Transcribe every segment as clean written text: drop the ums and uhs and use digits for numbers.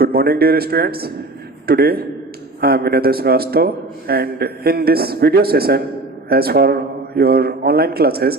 Good morning, dear students. Today I am Vinay Srivastava, and in this video session, as for your online classes,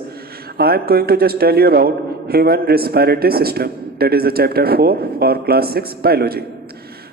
I am going to just tell you about human respiratory system. That is the chapter 4 for class 6 biology.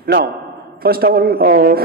Now, first of all,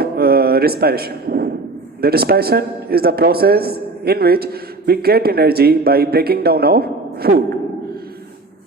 respiration. The respiration is the process in which we get energy by breaking down of food.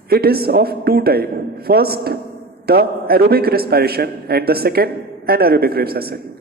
It is of two types. First, the aerobic respiration, and the second, anaerobic respiration.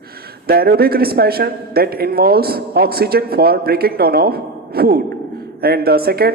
The aerobic respiration that involves oxygen for breaking down of food, and the second,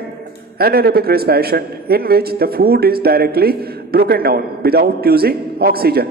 anaerobic respiration, in which the food is directly broken down without using oxygen.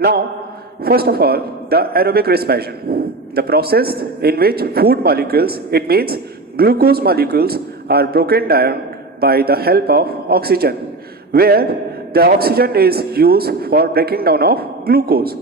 Now, first of all, the aerobic respiration. The process in which food molecules, it means glucose molecules, are broken down by the help of oxygen, where the oxygen is used for breaking down of glucose,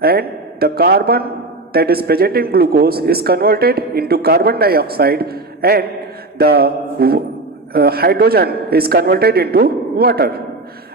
and the carbon that is present in glucose is converted into carbon dioxide, and the hydrogen is converted into water.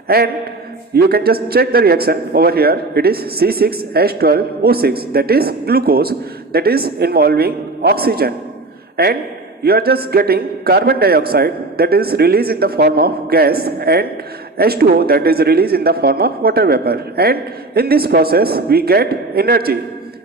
And you can just check the reaction over here. It is C6H12O6, that is glucose, that is involving oxygen, and you are just getting carbon dioxide that is released in the form of gas, and H2O that is released in the form of water vapor. And in this process we get energy.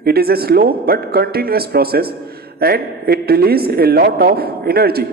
It is a slow but continuous process, and it releases a lot of energy.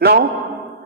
Now,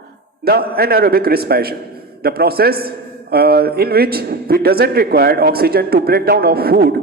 the anaerobic respiration, the process in which we doesn't require oxygen to break down of food,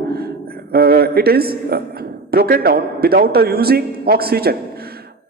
it is broken down without using oxygen.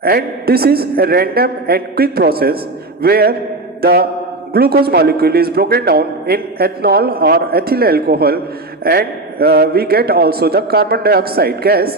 And this is a random and quick process where the glucose molecule is broken down in ethanol or ethyl alcohol, and we get also the carbon dioxide gas,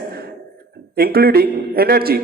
including energy.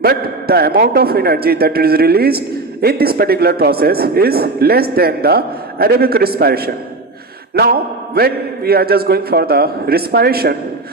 But the amount of energy that is released in this particular process is less than the aerobic respiration. Now, when we are just going for the respiration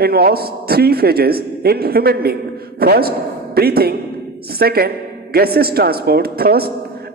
involves three phases in human being. First, breathing. Second, gaseous transport. Third,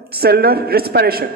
cellular respiration.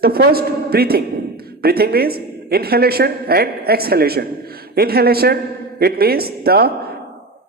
The first, breathing. Breathing means inhalation and exhalation. Inhalation, it means the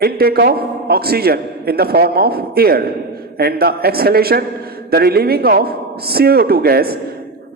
intake of oxygen in the form of air, and the exhalation, the relieving of CO2 gas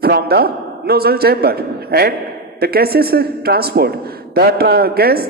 from the nostril chamber. And the gaseous transport, the gas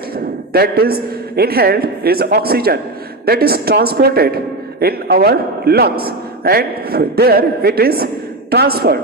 that is inhaled is oxygen that is transported in our lungs, and there it is transferred,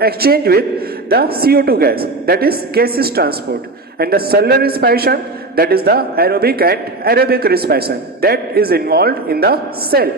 exchanged with the CO2 gas, that is gaseous transport. And the cellular respiration, that is the aerobic and aerobic respiration that is involved in the cell.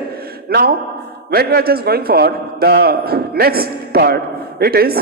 Now, when we are just going for the next part, it is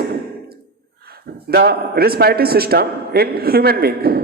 the respiratory system in human being.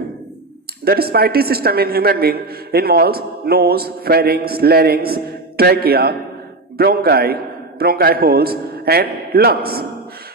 The respiratory system in human being involves nose, pharynx, larynx, trachea, bronchi holes, and lungs.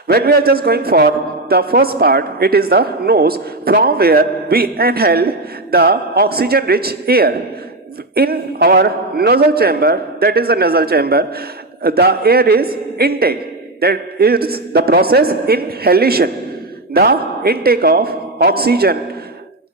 When we are just going for the first part, it is the nose, from where we inhale the oxygen-rich air. In our nasal chamber, that is the nasal chamber, the air is intake. That is the process inhalation. The intake of oxygen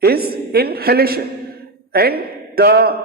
is inhalation, and the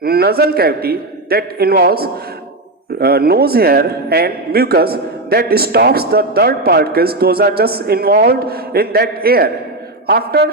nasal cavity that involves nose hair and mucus that stops the dirt particles, those are just involved in that air. After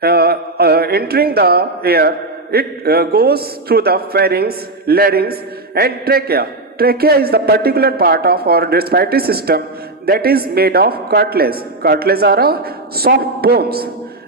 entering the air, it goes through the pharynx, larynx, and trachea. Trachea is the particular part of our respiratory system that is made of cartilage. Cartilage are soft bones.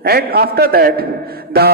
And after that, the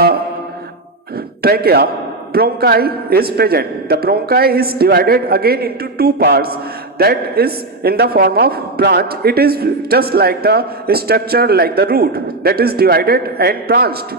trachea, bronchi is present. The bronchi is divided again into two parts, that is in the form of branch. It is just like the structure, like the root, that is divided and branched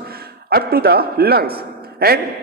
up to the lungs. And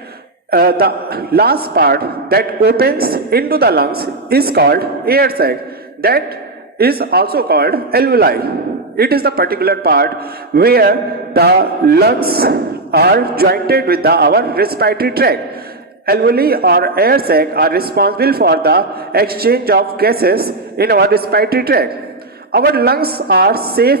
the last part that opens into the lungs is called air sac, that is also called alveoli. It is the particular part where the lungs are jointed with our respiratory tract. Alveoli or air sac are responsible for the exchange of gases in our respiratory tract. our lungs are safe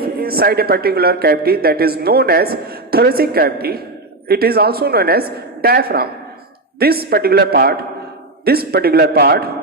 inside a particular cavity that is known as thoracic cavity. It is also known as diaphragm. This particular part,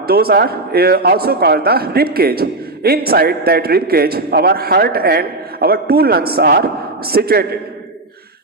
those are also called the rib cage. Inside that rib cage, our heart and our two lungs are situated.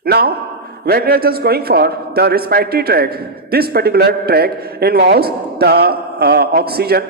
Now, when we are just going for the respiratory tract, this particular tract involves the oxygen,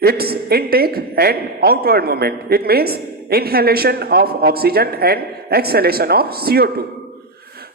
its intake and outward movement. It means inhalation of oxygen and exhalation of CO2.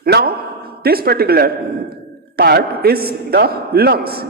Now, this particular part is the lungs.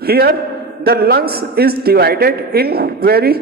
Here, the lungs is divided in very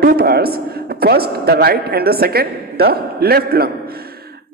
two parts. First, the right, and the second, the left lung.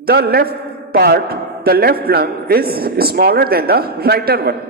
The left lung is smaller than the righter one,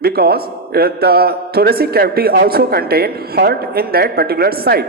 because the thoracic cavity also contains heart in that particular side.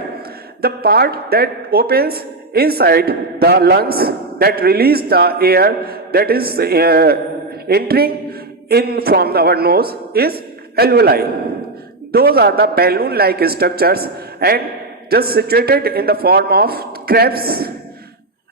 The part that opens inside the lungs, that release the air that is entering in from our nose, is alveoli. Those are the balloon-like structures and just situated in the form of crabs.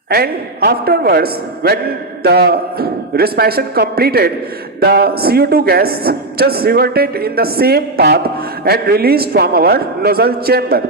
And afterwards, when the respiration completed, the CO2 gas just reverted in the same path and released from our nasal chamber.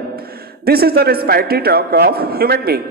This is the respiratory tract of human being.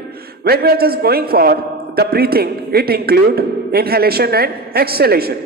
When we are just going for the breathing, it includes inhalation and exhalation.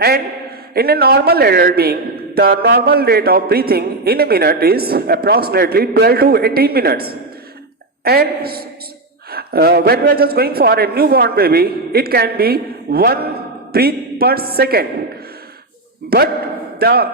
And in a normal adult being, the normal rate of breathing in a minute is approximately 12 to 18 minutes. And when we are just going for a newborn baby, it can be 1 breath per second. But the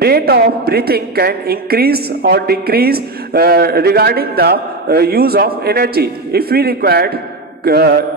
rate of breathing can increase or decrease regarding the use of energy. If we require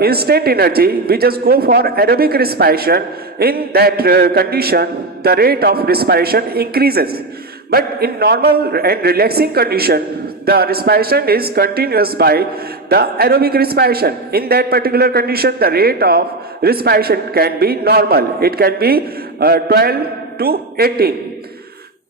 instant energy, we just go for aerobic respiration. In that condition, the rate of respiration increases. But in normal and relaxing condition, the respiration is continuous by the aerobic respiration. In that particular condition, the rate of respiration can be normal. It can be 12 to 18.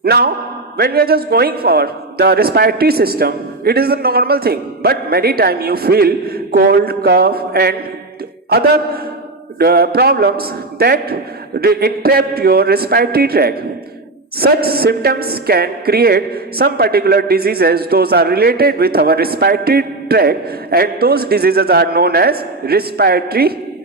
Now, when we are just going for the respiratory system, it is a normal thing. But many times you feel cold, cough and other problems that interrupt your respiratory tract. Such symptoms can create some particular diseases. Those are related with our respiratory tract, and those diseases are known as respiratory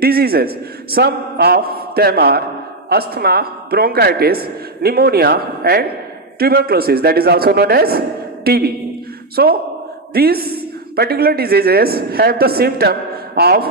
diseases. Some of them are asthma, bronchitis, pneumonia and tuberculosis, that is also known as TB. So these particular diseases have the symptom of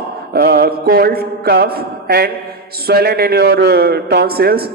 cold, cough and swelling in your tonsils,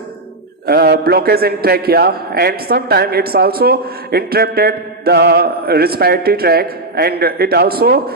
blockage in trachea, and sometimes it's also interrupted the respiratory tract, and it also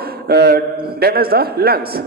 damages the lungs.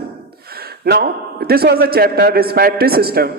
Now, this was the chapter respiratory system,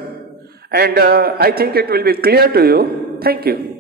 and I think it will be clear to you. Thank you.